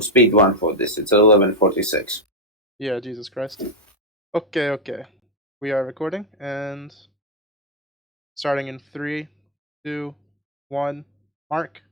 speed one for this. It's 11:46. Yeah, Jesus Christ. Okay. We are recording and starting in 3, 2, 1. Mark.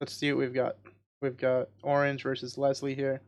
Let's see what we've got. We've got Orange versus Leslie here.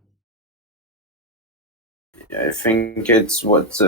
Yeah, I think it's what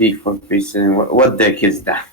P4P. What deck is that?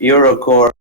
Eurocorps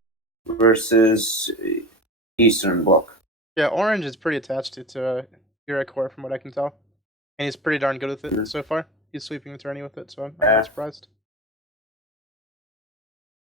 versus Eastern Bloc. Yeah, Orange is pretty attached to Eurocorps from what I can tell. And he's pretty darn good with it so far. He's sweeping the tourney with it, so I'm not surprised.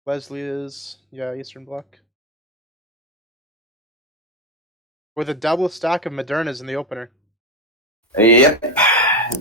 Leslie is, Eastern Bloc. With a double stack of Modernas in the opener. Yep.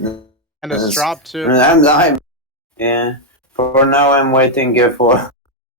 And a strop too. Yeah. For now, I'm waiting for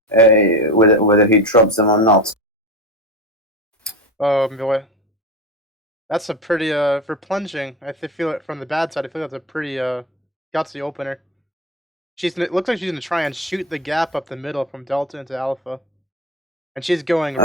whether he drops them or not. Oh boy. That's a pretty, for plunging, I feel it from the bad side, I feel that's a pretty, gutsy opener. It looks like she's going to try and shoot the gap up the middle from Delta into Alpha. And she's going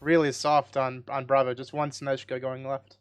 really soft on Bravo, just one Snezhka going left.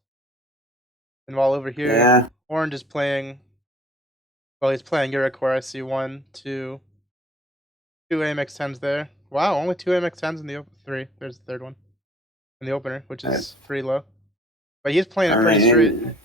And while over here, Orange is playing, he's playing Eurocorps. I see 2 AMX-10s there. Wow, only 2 AMX-10s in the 3. There's the third one in the opener, which is pretty low. But he's playing it pretty straight.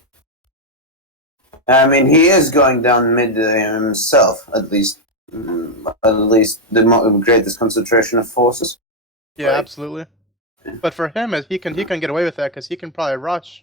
I mean, he is going down mid himself, at least the greatest concentration of forces. Yeah, absolutely. But for him, he can get away with that because he can probably rush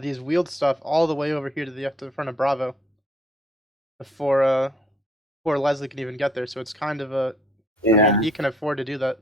these wheeled stuff all the way over here to the front of Bravo before Leslie can even get there. So it's kind of I mean, he can afford to do that.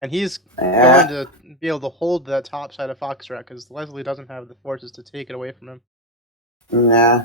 And he's going to be able to hold that top side of Foxtrot because Leslie doesn't have the forces to take it away from him. Yeah.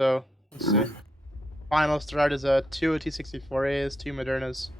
So, let's see. Final start is 2 T-64As, 2 Modernas.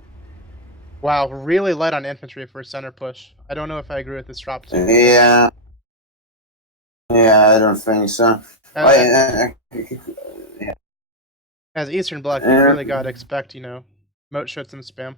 Wow, really light on infantry for a center push. I don't know if I agree with this drop too. Yeah, I don't think so. As Eastern Bloc, you really gotta expect, moat shots and spam.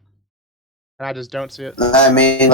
And I just don't see it. I mean,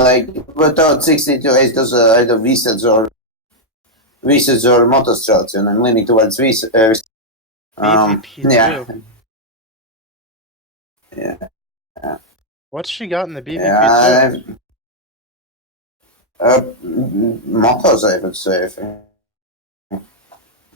without 62As, those are either V-sets or motostrats, and I'm leaning towards V-sets. BVP Yeah. What's she got in the BVP Motos, I would say.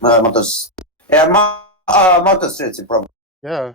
Motos. Yeah, motostrats, probably. Yeah.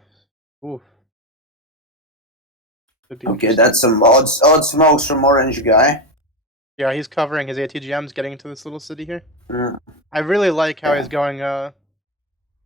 Oof. Okay, that's some odd smokes from OrangeGuy. Yeah, he's covering his ATGMs getting into this little city here. Yeah. I really like how he's going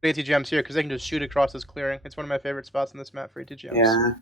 ATGMs here because they can just shoot across this clearing. It's one of my favorite spots in this map for ATGMs.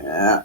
Yeah.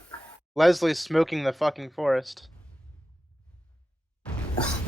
Leslie's smoking the fucking forest.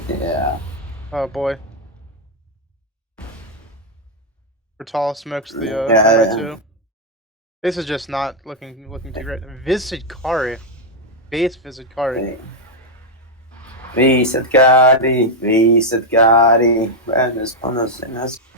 Yeah. Oh boy. Bertal smokes the R2. This is just not looking too great. Visit Kari. Base Visit Kari. Visit Kari. And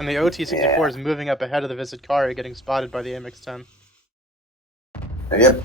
the OT-64 is moving up ahead of the Visit Kari, getting spotted by the AMX-10. Yep.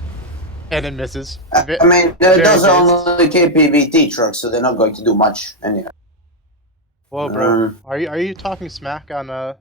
And it misses. I mean, those are only KPVT trucks, so they're not going to do much anyhow. Whoa, bro. Are you talking smack on our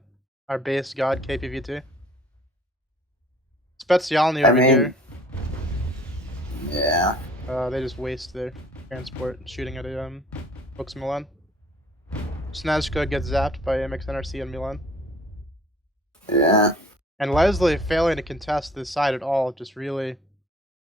base god KPVT? Specialny over here. Yeah. They just waste their transport shooting at a Books Milan. Snezhka gets zapped by MXNRC in Milan. Yeah. And Leslie failing to contest this side at all, just really...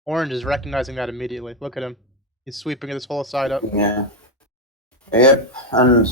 Orange is recognizing that immediately. Look at him. He's sweeping this whole side up. Yeah. Yep, and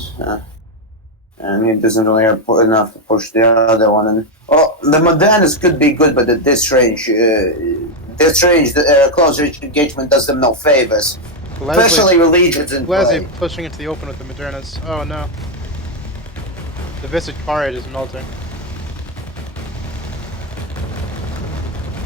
he doesn't really have enough to push the other one. And the Modernas could be good, but at this range, the close range engagement does them no favors. Especially with legions in Leslie pushing into the open with the Modernas. Oh no. The Visit Kari is melting.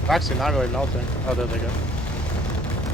Actually, not really melting. Oh, there they go.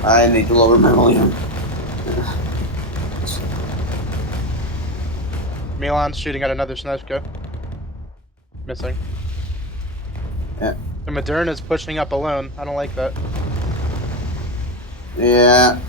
I need to lower my volume. Milan's shooting at another Snezhka. Missing. Yeah. The Moderna's pushing up alone. I don't like that. Yeah.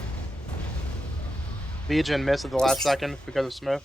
Legion missed at the last second because of smoke.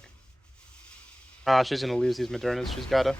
She's gonna lose these Modernas. She's gotta.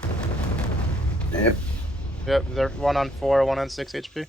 Yep. Yep, they're 1 on 4, 1 on 6 HP.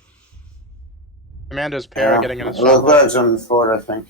Commando's pair are getting in a shot. Leclerc's on 4, I think.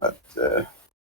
But,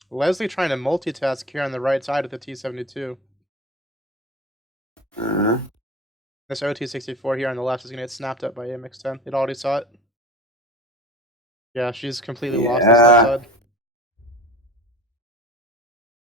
Leslie trying to multitask here on the right side of the T-72. This OT-64 here on the left is gonna get snapped up by AMX-10. It already saw it. Yeah, she's completely lost this left side.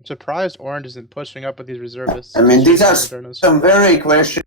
I'm surprised Orange isn't pushing up with these reservists. I mean, these are some very questionable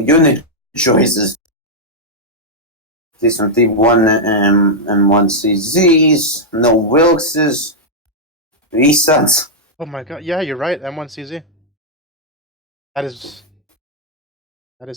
unit choices. These are T1 and 1 CZs, no Wilkses, Resets. Oh my god, yeah, you're right, M1CZ. That is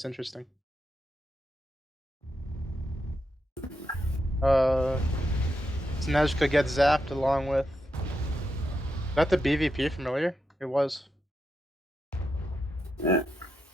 interesting. Snezhka gets zapped along with... Is that the BVP from earlier? It was. Yeah.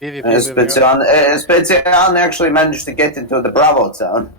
BVP Spetzian actually managed to get into the Bravo town,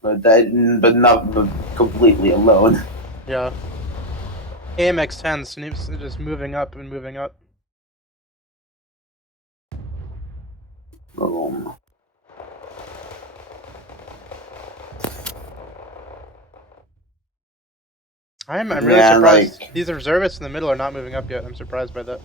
but not completely alone. Yeah. AMX-10 just moving up and moving up. Boom. I'm really surprised. These reservists in the middle are not moving up yet. I'm surprised by that.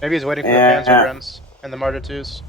Maybe he's waiting for the Panzergrens and the Marder 2s.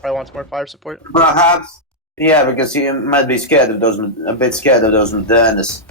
Probably wants more fire support. Perhaps, yeah, because he might be scared of those, a bit scared of those Modernas.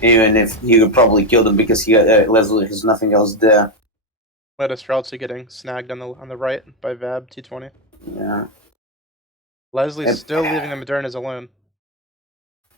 Even if he could probably kill them because Leslie has nothing else there. Let us Streltsy getting snagged on the right by Vab T20. Yeah. Leslie's still leaving the Modernas alone.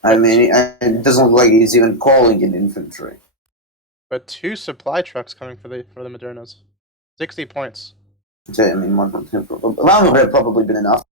I mean, it doesn't look like he's even calling in infantry. But 2 supply trucks coming for the Modernas. 60 points. I mean, one would have probably been enough.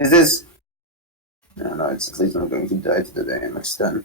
Is this? No, it's at least not going to die to the AMX-10.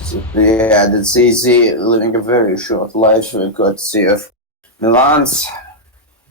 So, yeah, the CZ living a very short life, courtesy of Milan's,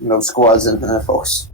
no squads and folks.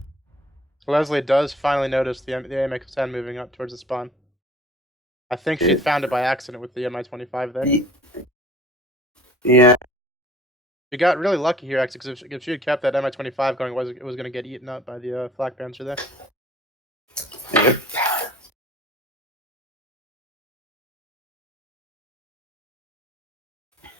Leslie does finally notice the AMX-10 moving up towards the spawn. I think she found it by accident with the Mi-25 there. Yeah. She got really lucky here, actually, because if she had kept that Mi-25 going, it was going to get eaten up by the Flak Panzer there. Yep.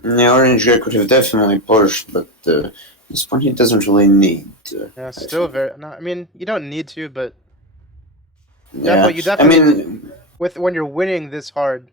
The Orange Guy could have definitely pushed, but at this point he doesn't really need. Yeah, still very. No, I mean, you don't need to, but yeah, you definitely. I mean, when you're winning this hard,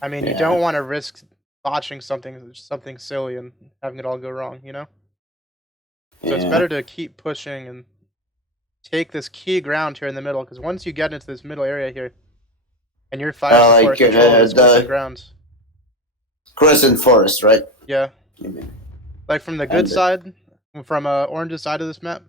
I mean, you don't want to risk botching something silly and having it all go wrong, you know. So it's better to keep pushing and take this key ground here in the middle, because once you get into this middle area here, and your fire support control this open ground. Crescent Forest, right? Yeah. Like from the good side, from Orange's side of this map,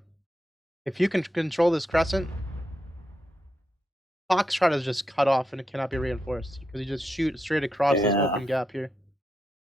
if you can control this crescent, Foxtrot is just cut off and it cannot be reinforced because you just shoot straight across this open gap here,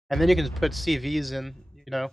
and then you can put CVs in, you know,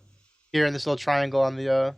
here in this little triangle on the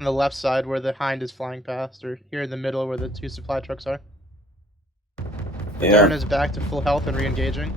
left side where the Hind is flying past, or here in the middle where the 2 supply trucks are. Moderna is back to full health and re-engaging.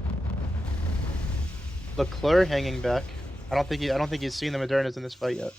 Leclerc hanging back. I don't think he's seen the Modernas in this fight yet.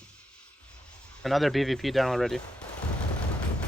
Another BVP down already.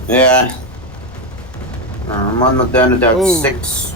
Yeah. One Moderna down 6.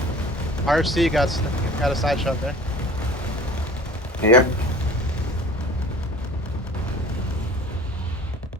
RC got a side shot there. Yep.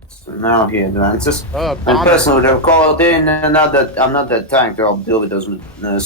So now he advances. Oh, and personally, would have called in. I'm not that tank to help deal with those.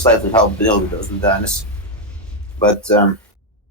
Slightly help deal with those Modernas. But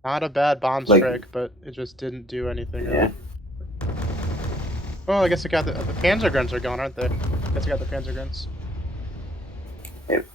not a bad bomb strike, but it just didn't do anything. Yeah. Well, I guess it got the Panzergrens are gone, aren't they? I guess I got the Panzergrens. Yep.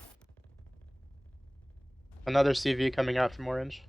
Another CV coming out from Orange.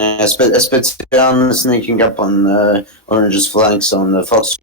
Spetzian sneaking up on Orange's flanks on the Fox.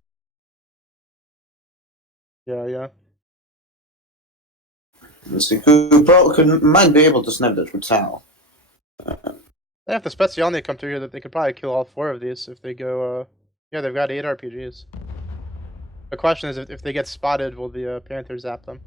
Yeah. So might be able to snap that Rutal. If the Spetzian come through here, that they could probably kill all 4 of these if they go Yeah, they've got 8 RPGs. The question is, if they get spotted, will the Panthers zap them?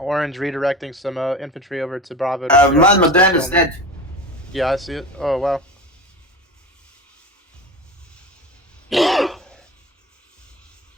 Orange redirecting some infantry over to Bravo. To Man, Modern is dead. Yeah, I see it. Oh, wow.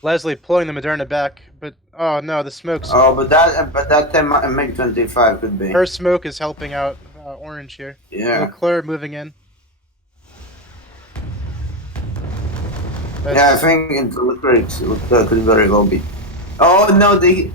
Leslie pulling the Moderna back, but oh no, the smoke's... Oh, but that MiG-25 could be. Her smoke is helping out Orange here. Yeah. Leclerc moving in. Yeah, I think Leclerc could very well be. Oh no, the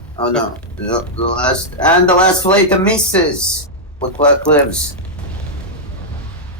last flight misses. Leclerc lives.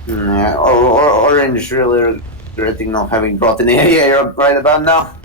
Yeah, Orange really regretting not having brought an area right about now.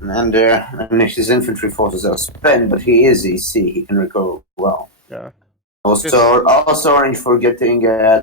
And his infantry forces are spent, but he is EC. He can recover well. Yeah. Also Orange forgetting his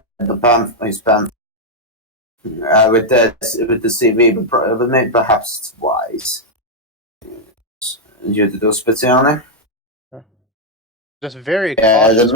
PAM with the CV, but maybe perhaps it's wise due to those specialne. Just very cautious.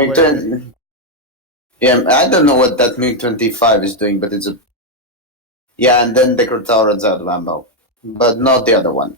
Yeah, I don't know what that MiG-25 is doing, but it's a... Yeah, and then the Kurtal runs out of ammo. But not the other one.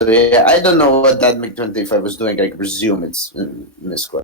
So, yeah, I don't know what that MiG-25 was doing. I presume it's misclick.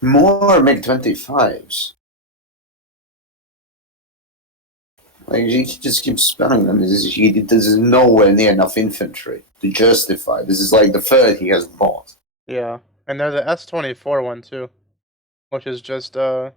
More MiG-25s. Like, he just keeps spelling them. This is nowhere near enough infantry to justify. This is like the third he has bought. Yeah, and they're the S-24 one too, which is just not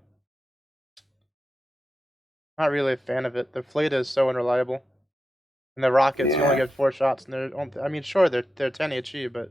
really a fan of it. The fleet is so unreliable, and the rockets you only get 4 shots, and they're... I mean, sure they're 10 HE, but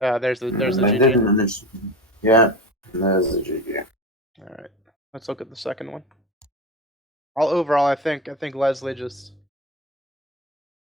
there's the GG. Yeah, there's the GG. All right, let's look at the second one. Overall, I think Leslie just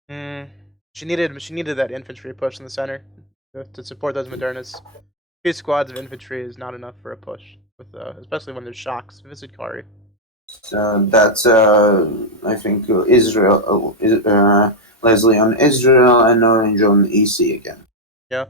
she needed that infantry push in the center to support those Modernas. 2 squads of infantry is not enough for a push, with especially when there's shocks. Visit Kari. So that's I think Israel, Leslie on Israel and Orange on EC again. Yeah.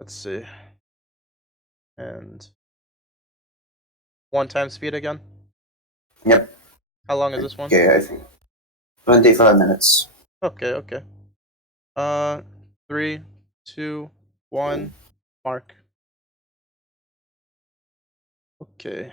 Let's see. And 1 time speed again. Yep. How long is this one? Okay, I think 25 minutes. Okay. 3, 2, 1, mark. Okay.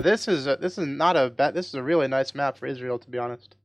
This is not a bad. This is a really nice map for Israel, to be honest.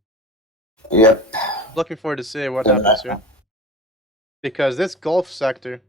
Yep. Looking forward to seeing what happens here. Because this Gulf sector,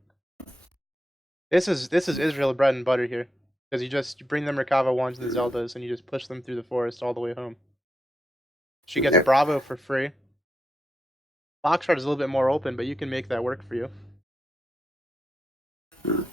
this is Israel bread and butter here. Because you bring them Merkava 1s and the Zeldas, and you just push them through the forest all the way home. She gets Bravo for free. Foxtrot is a little bit more open, but you can make that work for you. So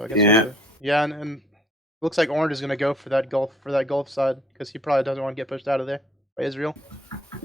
I guess and looks like Orange is gonna go for that Gulf side because he probably doesn't want to get pushed out of there by Israel.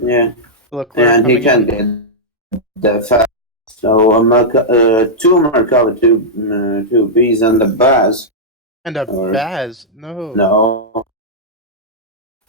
Yeah. And he can get the fast. So 2 Merkava, 2 Bs and the Baz. And a Baz? No. No.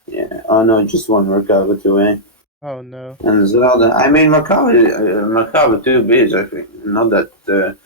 Yeah. Oh no, just 1 Merkava 2A. Oh no. And Zelda. I mean, Merkava 2B is actually not that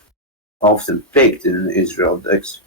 often picked in Israel decks.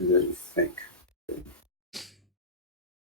As you think.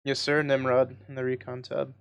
Yes, sir. Nimrod in the recon tab.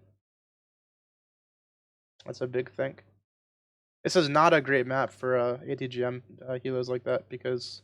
That's a big thing. This is not a great map for ATGM helos like that because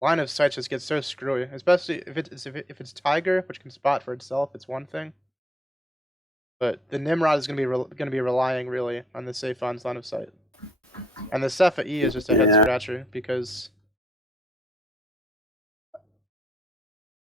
line of sight just gets so screwy. Especially if it's Tiger, which can spot for itself. It's one thing. But the Nimrod is going to be relying really on the safe on's line of sight, and the Cepha E is just a head scratcher because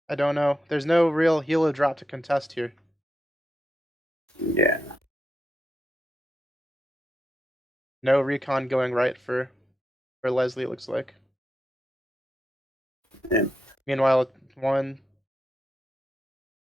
I don't know. There's no real helo drop to contest here. Yeah. No recon going right for Leslie. It looks like. Yeah. Meanwhile, 1,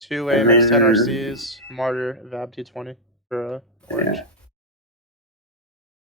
2 AMX 10 RCs, Martyr, VAB 220 for Orange. Yeah.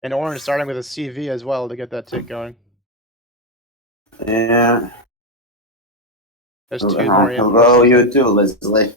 And Orange starting with a CV as well to get that tick going. Yeah. There's two more Hello, you too, Leslie.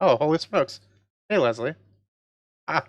Oh, holy smokes. Hey, Leslie. Ah.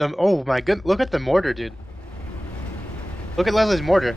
Oh my goodness, look at the mortar, dude. Look at Leslie's mortar.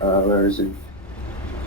Where is it?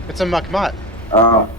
It's a Makmat. Oh.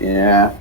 Yeah.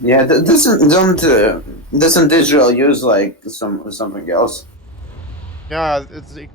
Yeah, doesn't Israel use like something else? Yeah,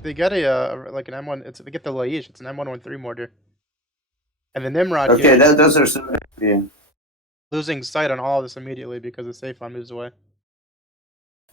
they get a like an M1. They get the Laish. It's an M113 mortar. And the Nimrod Okay, here, those are some. Yeah. losing sight on all of this immediately because the Safon moves away.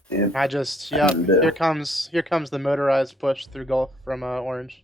Yeah. I just here comes the motorized push through Gulf from Orange.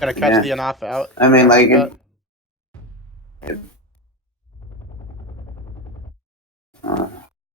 Gonna catch the Anafa out. I mean, like.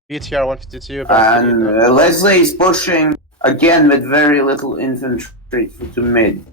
BTR 152 about And Leslie is pushing again with very little infantry to mid.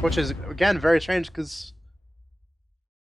Which is, again, very strange because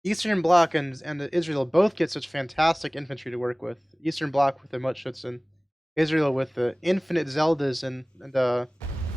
Eastern Bloc and Israel both get such fantastic infantry to work with. Eastern Bloc with the Mutschützen, Israel with the infinite Zeldas and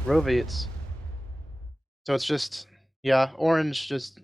Roviets. So it's just, yeah, Orange just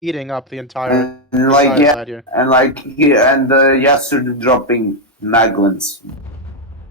eating up the entire side here. And Yasser dropping Maglins.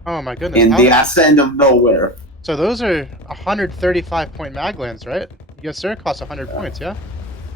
Oh my goodness. In the ascent of nowhere. So those are 135 point Maglans, right? Yasser costs 100 points, yeah?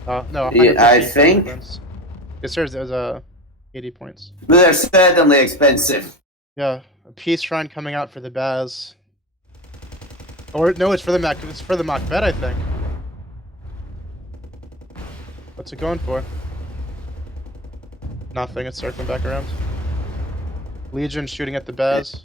No, I think. Yasser's was 80 points. But they're certainly expensive. Yeah, a peace shrine coming out for the Baz. Or no, it's for the Macbeth, I think. What's it going for? Nothing. It's circling back around. Legion shooting at the Baz.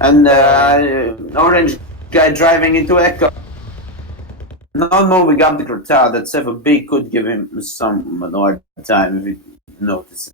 And Orange guy driving into Echo. No moving up the Kurtal that Sefa could give him some hard time if he notices.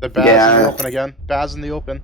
The Baz in the open again. Baz in the open.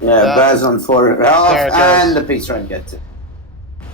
Yeah, Baz on 4 health, and the peace shrine gets it.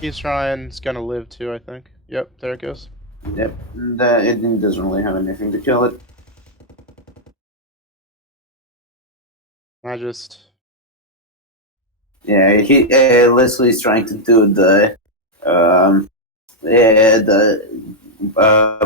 Peace shrine's gonna live too, I think. Yep, there it goes. Yep, it doesn't really have anything to kill it. Yeah, Leslie's trying to do the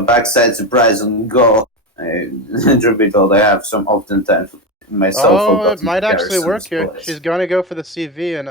backside surprise on goal. Dribble, I have some oftentimes myself. Oh, it might actually work here. She's going to go for the CV and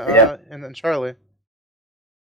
then Charlie.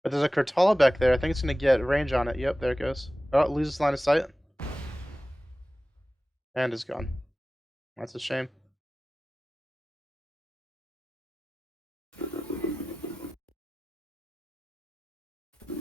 But there's a Kurtal back there. I think it's going to get range on it. Yep, there it goes. Oh, it loses line of sight. And is gone. That's a shame.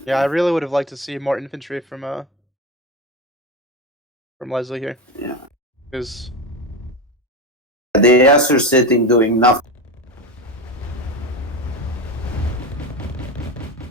Yeah, I really would have liked to see more infantry from Leslie here. Yeah. Because the ass are sitting doing nothing.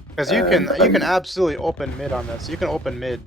Because you can absolutely open mid on this. You can open mid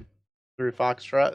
through Foxtrot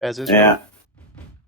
as Israel. Yeah.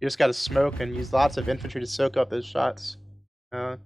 You just got to smoke and use lots of infantry to soak up those shots. I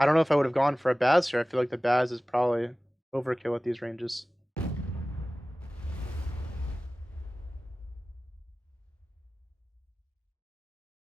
don't know if I would have gone for a Baz here. I feel like the Baz is probably overkill at these ranges.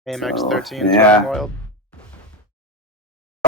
AMX 13, Wild.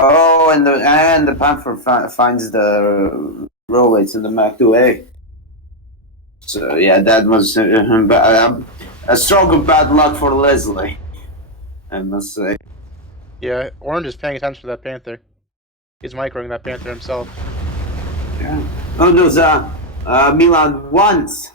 Oh, and the Panther finds the rollways in the Mac 2A. So yeah, that was a stroke of bad luck for Leslie, I must say. Yeah, Orange is paying attention to that Panther. He's microing that Panther himself. Yeah. Oh no, Milan once.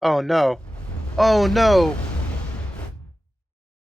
Oh no! Oh no!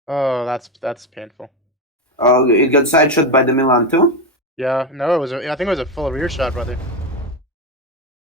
Oh, that's painful. Oh, it got sideshot by the Milan too? Yeah, no, I think it was a full rear shot, brother.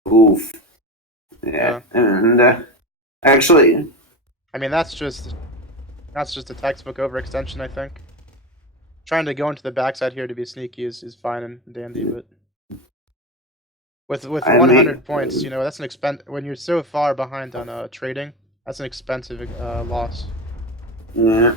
Oof. Yeah. And actually, I mean that's just a textbook overextension, I think. Trying to go into the backside here to be sneaky is fine and dandy, but with 100 points, you know, that's an expense when you're so far behind on trading. That's an expensive loss. Yeah.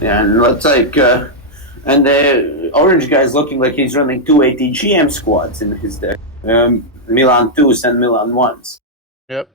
Yeah, and let's like, and the Orange guy's looking like he's running 280 GM squads in his deck. Milan 2s and Milan 1s. Yep.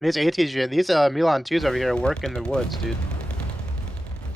These ATG, these Milan 2s over here are working the woods, dude.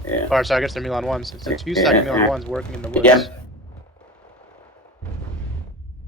Yeah. Or sorry, I guess they're Milan 1s. It's the 2-second Milan 1s working in the woods. Yep.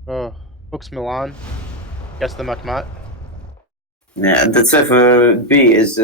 Oh, Hooks Milan. Guess the Makmat. Yeah, that's if B is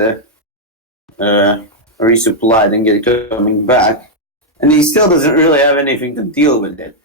resupplied and get coming back. And he still doesn't really have anything to deal with it.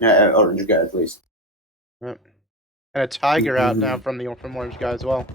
Orange guy, at least. Yep. And a Tiger out now from Orange Guy as well.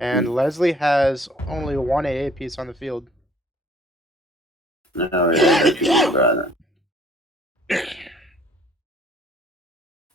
And Leslie has only one AA piece on the field. No, yeah,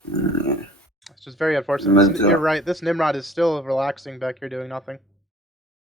It's just very unfortunate. You're right. This Nimrod is still relaxing back here doing nothing.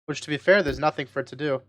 Which, to be fair, there's nothing for it to do.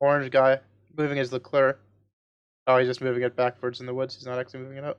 Orange Guy moving his Leclerc. Oh, he's just moving it backwards in the woods. He's not actually moving it up.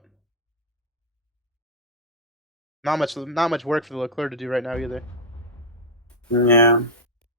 Not much work for the Leclerc to do right now either. Yeah.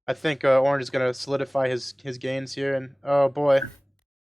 I think Orange is gonna solidify his gains here, and oh boy,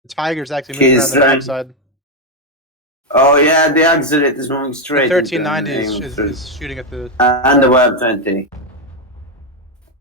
the Tiger's actually moving around the backside. Oh yeah, the Exit is moving straight. The 1390 is shooting at the and the Web 20,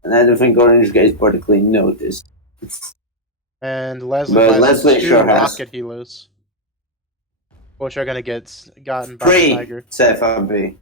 and I don't think Orange Guy is particularly noticed. And Leslie has two rocket helos, which are gonna get gotten by the Tiger. CFB.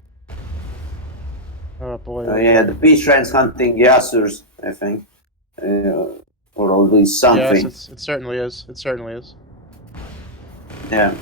Oh boy. Oh yeah, the Peace Train's hunting Yasurs, I think. Or at least something. Yes, it certainly is. It certainly is. Yeah.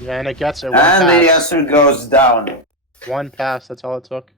Yeah, and it gets it. And the Yasur goes down. One pass, that's all it took.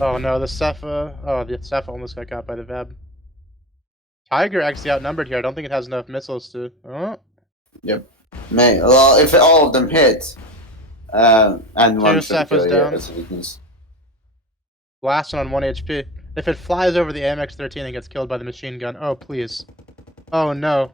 Oh no, the Cepha. Oh, the Cepha almost got caught by the Veb. Tiger actually outnumbered here. I don't think it has enough missiles to. Oh. Yep. Well, if all of them hit. And one Cepha's down. Last one on 1 HP. If it flies over the AMX-13 and gets killed by the machine gun, oh please. Oh no.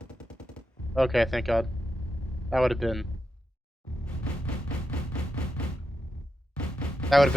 Okay, thank God. That would have been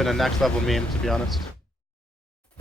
a next level meme, to be honest.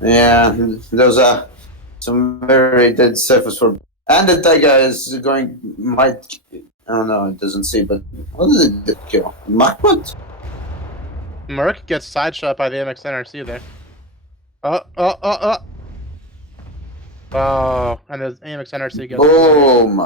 Yeah, those are some very dead surface for. And the Tiger is might. I don't know, it doesn't see, but what did it kill? What? Merc gets sideshot by the MX NRC there. Oh, and the AMX NRC gets. Boom!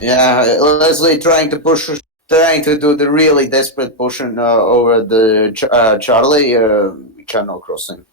Yeah, Leslie trying to do the really desperate pushing over the Charlie channel crossing.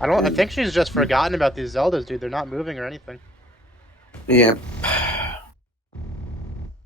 I think she's just forgotten about these Zeldas, dude. They're not moving or anything. Yep.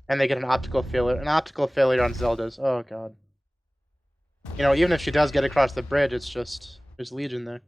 And they get an optical failure on Zeldas. Oh god. You know, even if she does get across the bridge, it's just there's Legion there.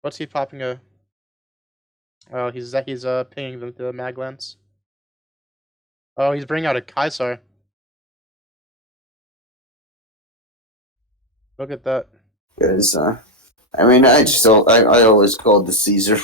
What's he popping a? Oh, he's pinging the mag lens. Oh, he's bringing out a Kaisar. Look at that. Because I mean, I always called the Caesar.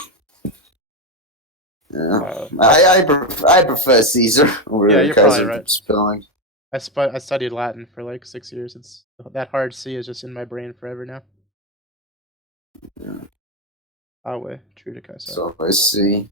Yeah, I prefer Caesar over you're probably Kaiser right. spelling. I studied Latin for like 6 years. It's that hard C is just in my brain forever now. Yeah. Awe, true to Kaiser. So I see.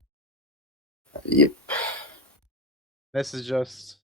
Yep. This is just.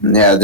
Yeah,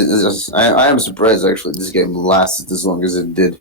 I am surprised actually this game lasted as long as it did.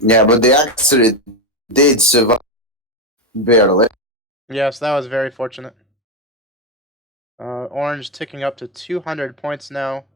Yeah, but the accident did survive. Barely. Yes, that was very fortunate. Orange ticking up to 200 points now.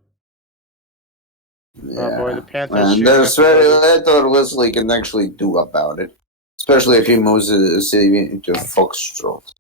Yeah. Oh boy, the Panthers. And there's very little Leslie can actually do about it, especially if he moves the city into Foxtrot.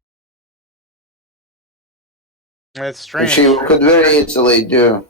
It's strange. Which he could very easily do.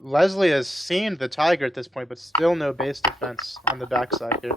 Leslie has seen the Tiger at this point, but still no base defense on the backside here.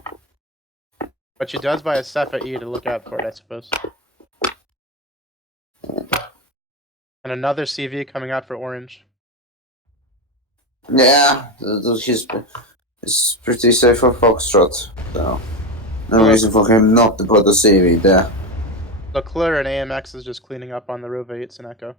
But she does buy a Cepha E to look out for it, I suppose. And another CV coming out for Orange. Yeah, he's pretty safe for Foxtrot, so no reason for him not to put a CV there. Leclerc and AMX is just cleaning up on the Rova 8s and Echo.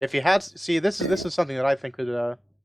If he had, see, this is something that I think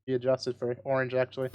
be adjusted for Orange, actually.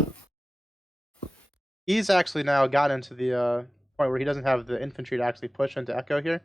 He's actually now gotten into the point where he doesn't have the infantry to actually push into Echo here,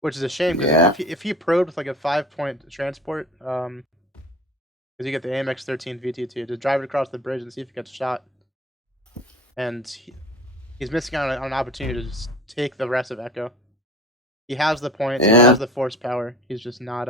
which is a shame, because Yeah. if he probed with like a 5-point transport, because you get the AMX-13 VT2, to drive it across the bridge and see if he gets shot. And he's missing out on an opportunity to just take the rest of Echo. He has the points, he Yeah. has the force power, he's just not...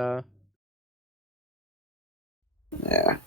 Yeah.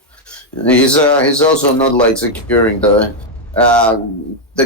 He's also not like securing the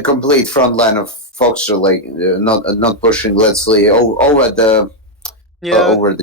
complete front line of Foxtrot, like not pushing Leslie over the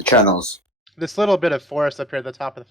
channels. This little bit of forest up here at the top of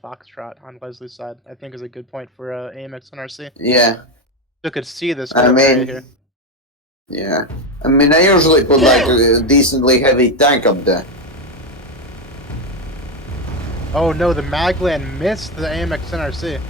Foxtrot on Leslie's side, I think, is a good point for AMX and RC. Yeah. You could see this I whole area mean, here. yeah. I mean, I usually put like a decently heavy tank up there. Oh no, the Magland missed the AMX NRC.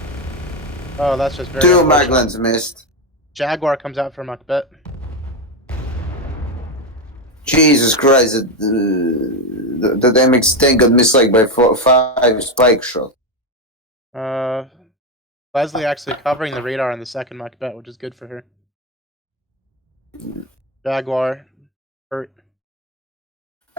Oh, that's just very Two unfortunate. Maglands missed. Jaguar comes out for Macbeth. Jesus Christ, the MX tank got missed like by 5 spike shots. Leslie actually covering the radar on the second Macbeth, which is good for her. Jaguar hurt.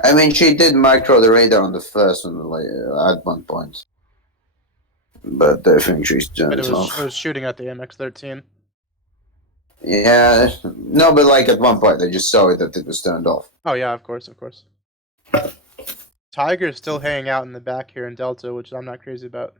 I mean, she did micro the radar on the first one, like, at one point. But I think she's done But it off. it was shooting at the MX-13. Yeah, no, but like at one point I just saw it that it was turned off. Oh yeah, of course. Tiger's still hanging out in the back here in Delta, which I'm not crazy about.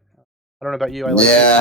I don't know about you. I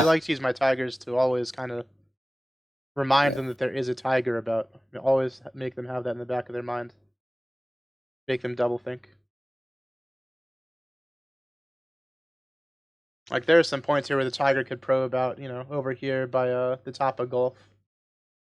like to use my Tigers to always kind of remind them that there is a Tiger about. Always make them have that in the back of their mind. Make them double think. Like there are some points here where the Tiger could probe out, over here by the top of Gulf.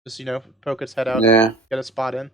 Just, poke its head out, get a spot in.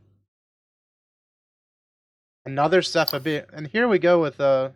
Another Cepha B. And here we go with the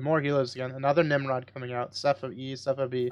more helos again. Another Nimrod coming out. Cepha E, Cepha B.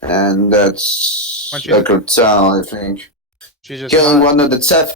And that's a good tell, I think. She's just killing one of the Cepha.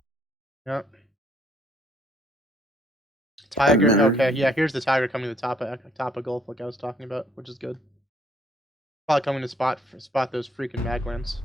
Yep. Tiger. Okay, yeah. Here's the Tiger coming to the top of Gulf, like I was talking about, which is good. Probably coming to spot those freaking Maglands.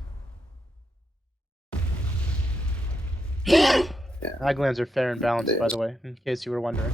Maglands are fair and balanced, by the way, in case you were wondering.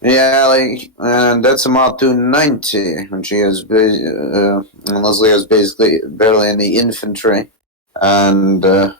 Yeah, and that's a Mod 290, and she has Leslie has basically barely any infantry, and no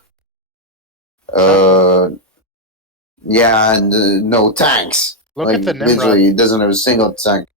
tanks. Look at the Nimrod. Literally, he doesn't have a single tank.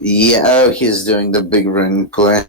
Yeah, he's doing the big ring play.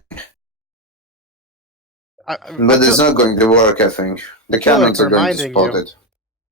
But it's not going to work, I think. The cannons are going to spot it.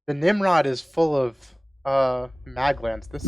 The Nimrod is full of Maglands. This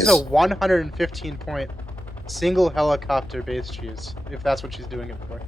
is a 115-point single helicopter base cheese, if that's what she's doing it for.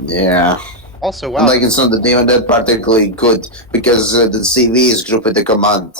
Yeah. Also, wow. Like, it's not even that particularly good, because the CV is grouped the command.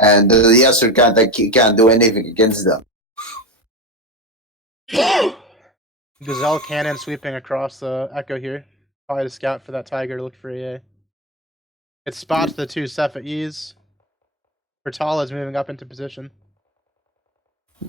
And the Yasser can't do anything against them. Gazelle cannon sweeping across the Echo here. Probably to scout for that Tiger to look for AA. It spots the two Cepha E's. Bertala is moving up into position.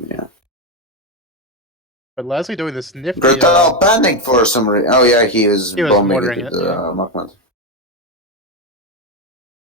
Yeah. But Leslie doing this nifty... Bertala panicked for some reason. Oh yeah, he was bombing it.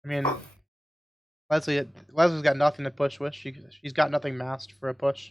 I mean... Leslie's got nothing to push with. She's got nothing masked for a push.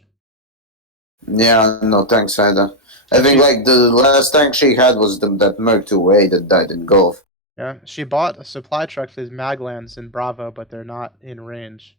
Yeah, no tanks either. I think like the last tank she had was that Merc 2A that died in Gulf. Yeah, she bought a supply truck for these Maglands in Bravo, but they're not in range.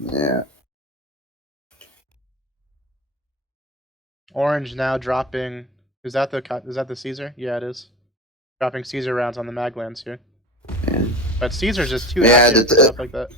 Yeah. Orange now dropping. Is that the Caesar? Yeah, it is. Dropping Caesar rounds on the Maglands here. Yeah. But Caesar's just too active for stuff like that.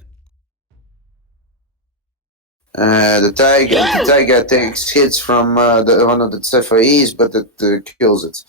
The Tiger takes hits from one of the Cepha E's, but it kills it.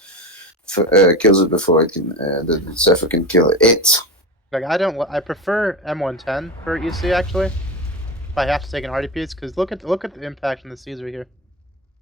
Kills it before it can the Cepha can kill it. Like I prefer M110 for EC actually. If I have to take an RD piece, because look at the impact on the Caesar here.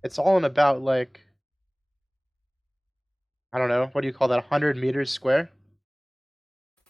It's all in about like, I don't know, what do you call that? 100 meters square.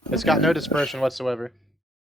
It's got no dispersion whatsoever.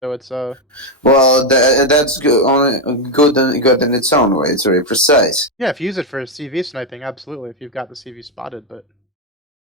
So it's Well, that's good in its own way. It's very precise. yeah, if you use it for CV sniping, absolutely. If you've got the CV spotted, but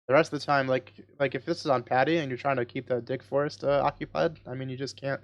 the rest of the time, like if this is on Patty and you're trying to keep that Dick Forest occupied, I mean, you just can't.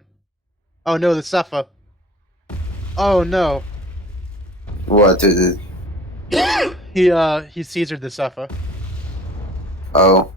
Oh no, the Cepha. Oh no. What? He Caesared the Cepha. Oh.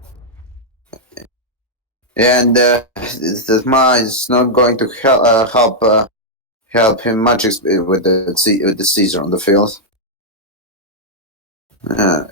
And the Ma is not going to help him much with the Caesar on the field. I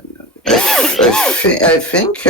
think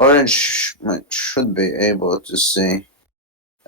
Orange should be able to see.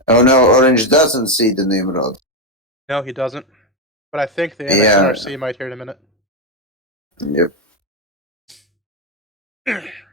Oh no, Orange doesn't see the Nimrod. No, he doesn't. But I think the Yeah. MXNRC might here in a minute. Yep.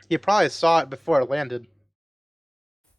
He probably saw it before it landed.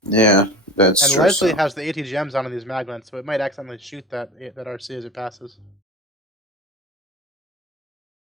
Yeah, that's And true. Leslie So. has the ATGMs on these Maglans, so it might accidentally shoot that RC as it passes.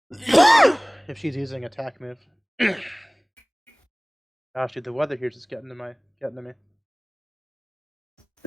If she's using attack move. Gosh, dude, the weather here's just getting to me.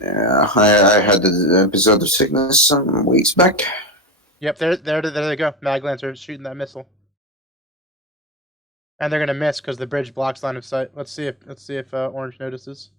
Yeah, I had an episode of sickness some weeks back. Yep, there they go. Maglans are shooting that missile, and they're gonna miss because the bridge blocks line of sight. Let's see if Orange notices.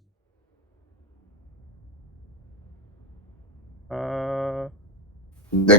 They're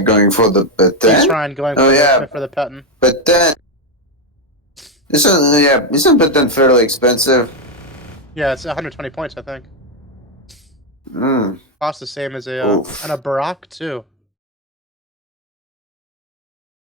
going for the He's Baton. trying going for the Patton. Baton. Isn't Baton fairly expensive? Yeah, it's 120 points, I think. Costs the same as and a Bloc too.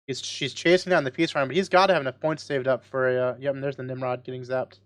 She's chasing down the peace run, but he's got to have enough points saved up for a. Yep, and there's the Nimrod getting zapped.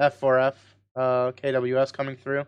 F4F, KWS coming through.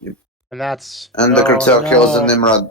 Yep. And that's. And the cartel kills the Nimrod.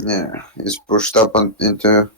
Yeah, he's pushed up into.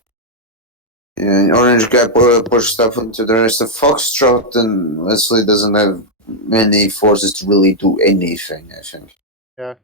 Yeah, Orange Guy pushed up into the rest of Foxtrot, and Leslie doesn't have many forces to really do anything, I think. Yeah.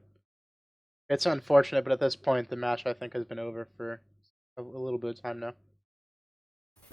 It's unfortunate, but at this point, the match, I think, has been over for a little bit of time now.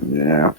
Yeah.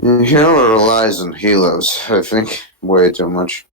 Hero relies on helos, I think, way too much.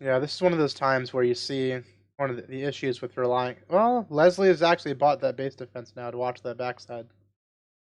Yeah, this is one of those times where you see one of the issues with relying. Well, Leslie has actually bought that base defense now to watch that backside.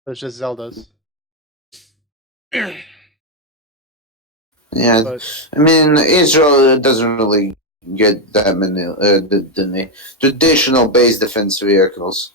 So it's just Zelda's. Yeah, but, I mean, Israel doesn't really get that many the traditional base defense vehicles.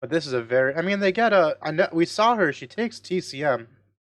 But this is a very. I mean, they get a. I know, we saw her. She takes TCM,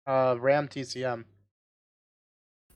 Ram TCM.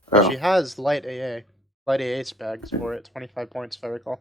But she has light AA spags for it. 25 points, if I recall.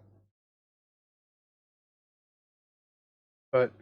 But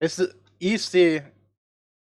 it's the EC.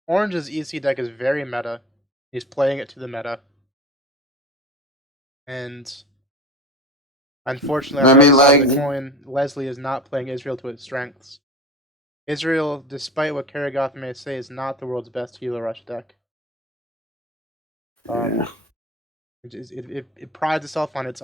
Orange's EC deck is very meta. He's playing it to the meta. And unfortunately, on the other side of the coin, Leslie is not playing Israel to its strengths. Israel, despite what Karagoth may say, is not the world's best healer rush deck. It prides itself on its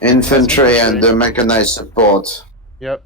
infantry and the mechanized support. Yep.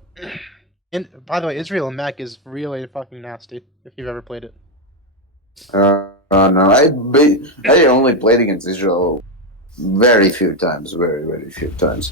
And by the way, Israel mech is really fucking nasty if you've ever played it. No, I only played against Israel very few times, very few times.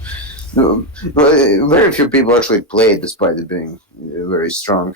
Very few people actually played, despite it being very strong.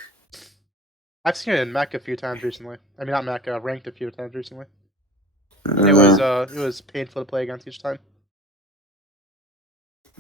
I've seen it in mech a few times recently. I mean, not mech, ranked a few times recently. And it was painful to play against each time.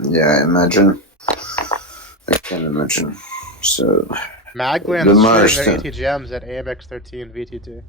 Yeah, I imagine. I can imagine. So Maglan's shooting their ATGMs at AMX 13 VTT.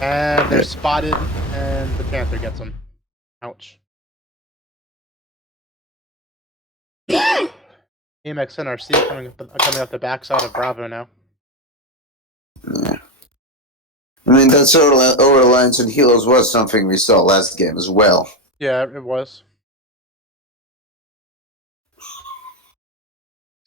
And they're spotted, and the Panther gets them. Ouch. AMX NRC coming up the backside of Bravo now. Yeah. I mean, that's over-reliance on helos was something we saw last game as well. Yeah, it was.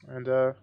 And,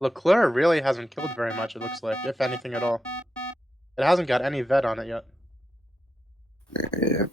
Leclerc really hasn't killed very much, it looks like, if anything at all. It hasn't got any vet on it yet. Yep.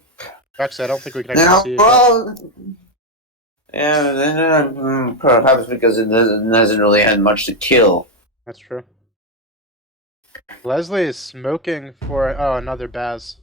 Actually, I don't think we can Now, actually see it. well, yeah, perhaps because it hasn't really had much to kill. That's true. Leslie is smoking for another Baz,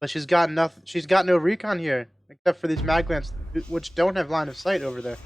but she's got nothing. She's got no recon here except for these Maglans, which don't have line of sight over there.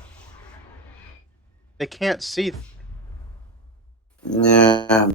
They can't see. Yeah.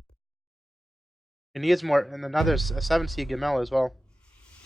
He needs more, and another a 7C Gamel as well,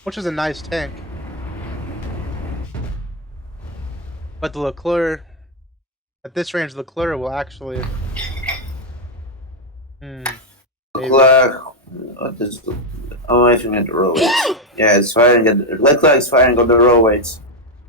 which is a nice tank. But the Leclerc, at this range, Leclerc will actually. Leclerc, what is? Oh, I think at the row weights. Yeah, it's firing at Leclerc's firing on the row weights.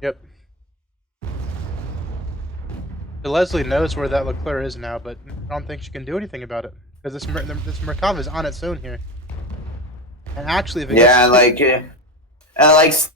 Yep. But Leslie knows where that Leclerc is now, but I don't think she can do anything about it because this Merkava is on its own here. And actually, if it yeah,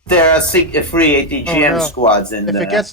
there are three ATGM squads in. If it gets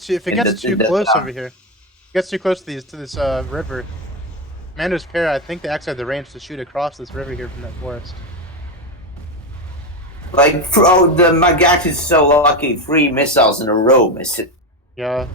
too close over here, gets too close to this river. Mando's pair, I think they actually have the range to shoot across this river here from that forest. Like, the Magak is so lucky. 3 missiles in a row miss it. Yeah.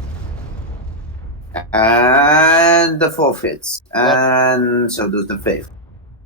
And the 4th hits. And so does the 5th.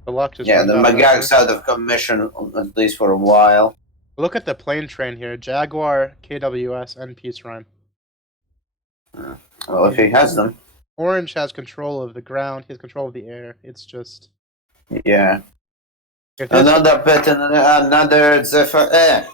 The luck just the Magak's out of commission, at least for a while. Look at the plane train here. Jaguar, KWS, and Peace Rhyme. Well, if he has them. Orange has control of the ground. He has control of the air. It's just... Yeah. Another pet and another Zephyr Air.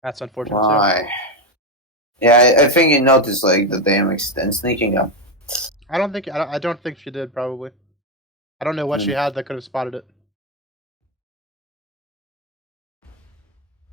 That's unfortunate. Why? Too. Yeah, I think you noticed like the damage and sneaking up. I don't think she did. Probably. I don't know what she had that could have spotted it.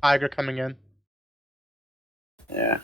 Tiger coming in. Yeah.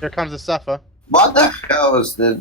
Here comes the Cepha. What the hell is the?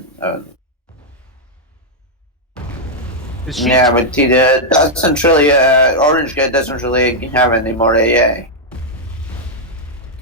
Yeah, but he doesn't really. LatvianFryingChicken doesn't really have any more AA.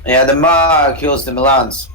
Yeah, the Ma kills the Milans.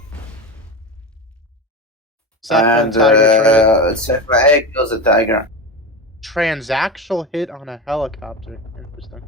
And Cepha A kills the Tiger. Transactional hit on a helicopter. Interesting.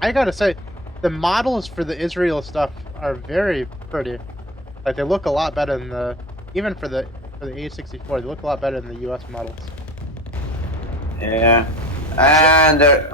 I gotta say, the models for the Israel stuff are very pretty. Like they look a lot better than the even for the A64. They look a lot better than the US models. Yeah, and it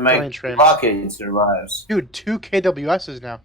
makes Blockade survives. Dude, 2 KWSs now.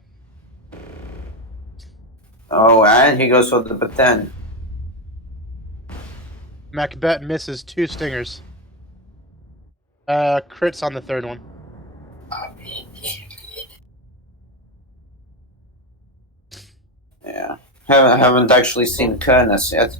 Oh, and he goes for the P10. Macbeth misses 2 stingers. Crits on the 3rd one. Yeah, haven't actually seen Kernes yet.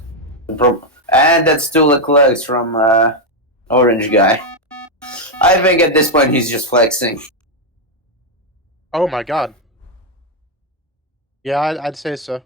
And that's 2 Leclercs from LatvianFryingChicken. I think at this point he's just flexing. Oh my god. Yeah, I'd say so.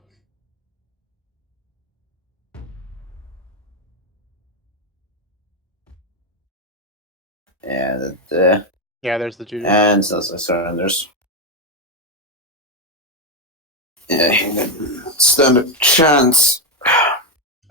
Yeah, that. Yeah, there's the Juju. And surrenders. Yeah, he stand a chance.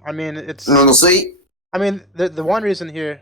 I mean, it's. We'll see. I mean, the one reason here,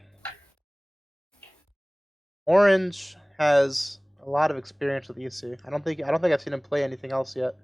Orange has a lot of experience with EC. I don't think I've seen him play anything else yet.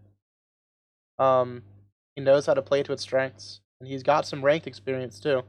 He knows how to play to its strengths, and he's got some ranked experience too.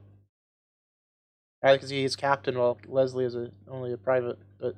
Because he's captain, while Leslie is only a private. But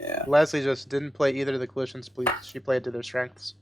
yeah, Leslie just didn't play either of the collisions. She played to their strengths.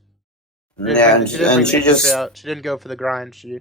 She didn't go for the grind. Yeah,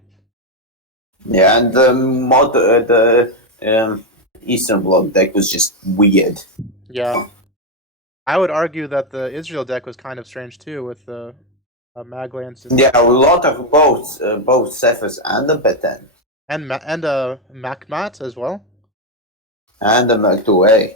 and the Eastern Bloc deck was just weird. Yeah, I would argue that the Israel deck was kind of strange too, with the Maglans. Yeah, a lot of both Cephas and the P10. And Macmat as well. And the Mac 2A.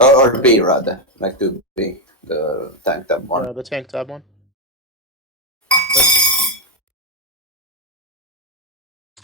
Or B, rather. Mac 2B. The tank tab one. The tank tab one.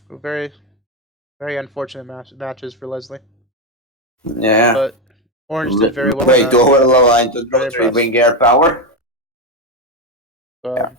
But very, very unfortunate matches for Leslie. Yeah. But Orange did very well. Wait, over the line to draw 3 wing air power. Yeah.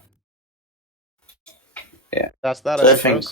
That's that, So I think.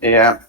Yeah.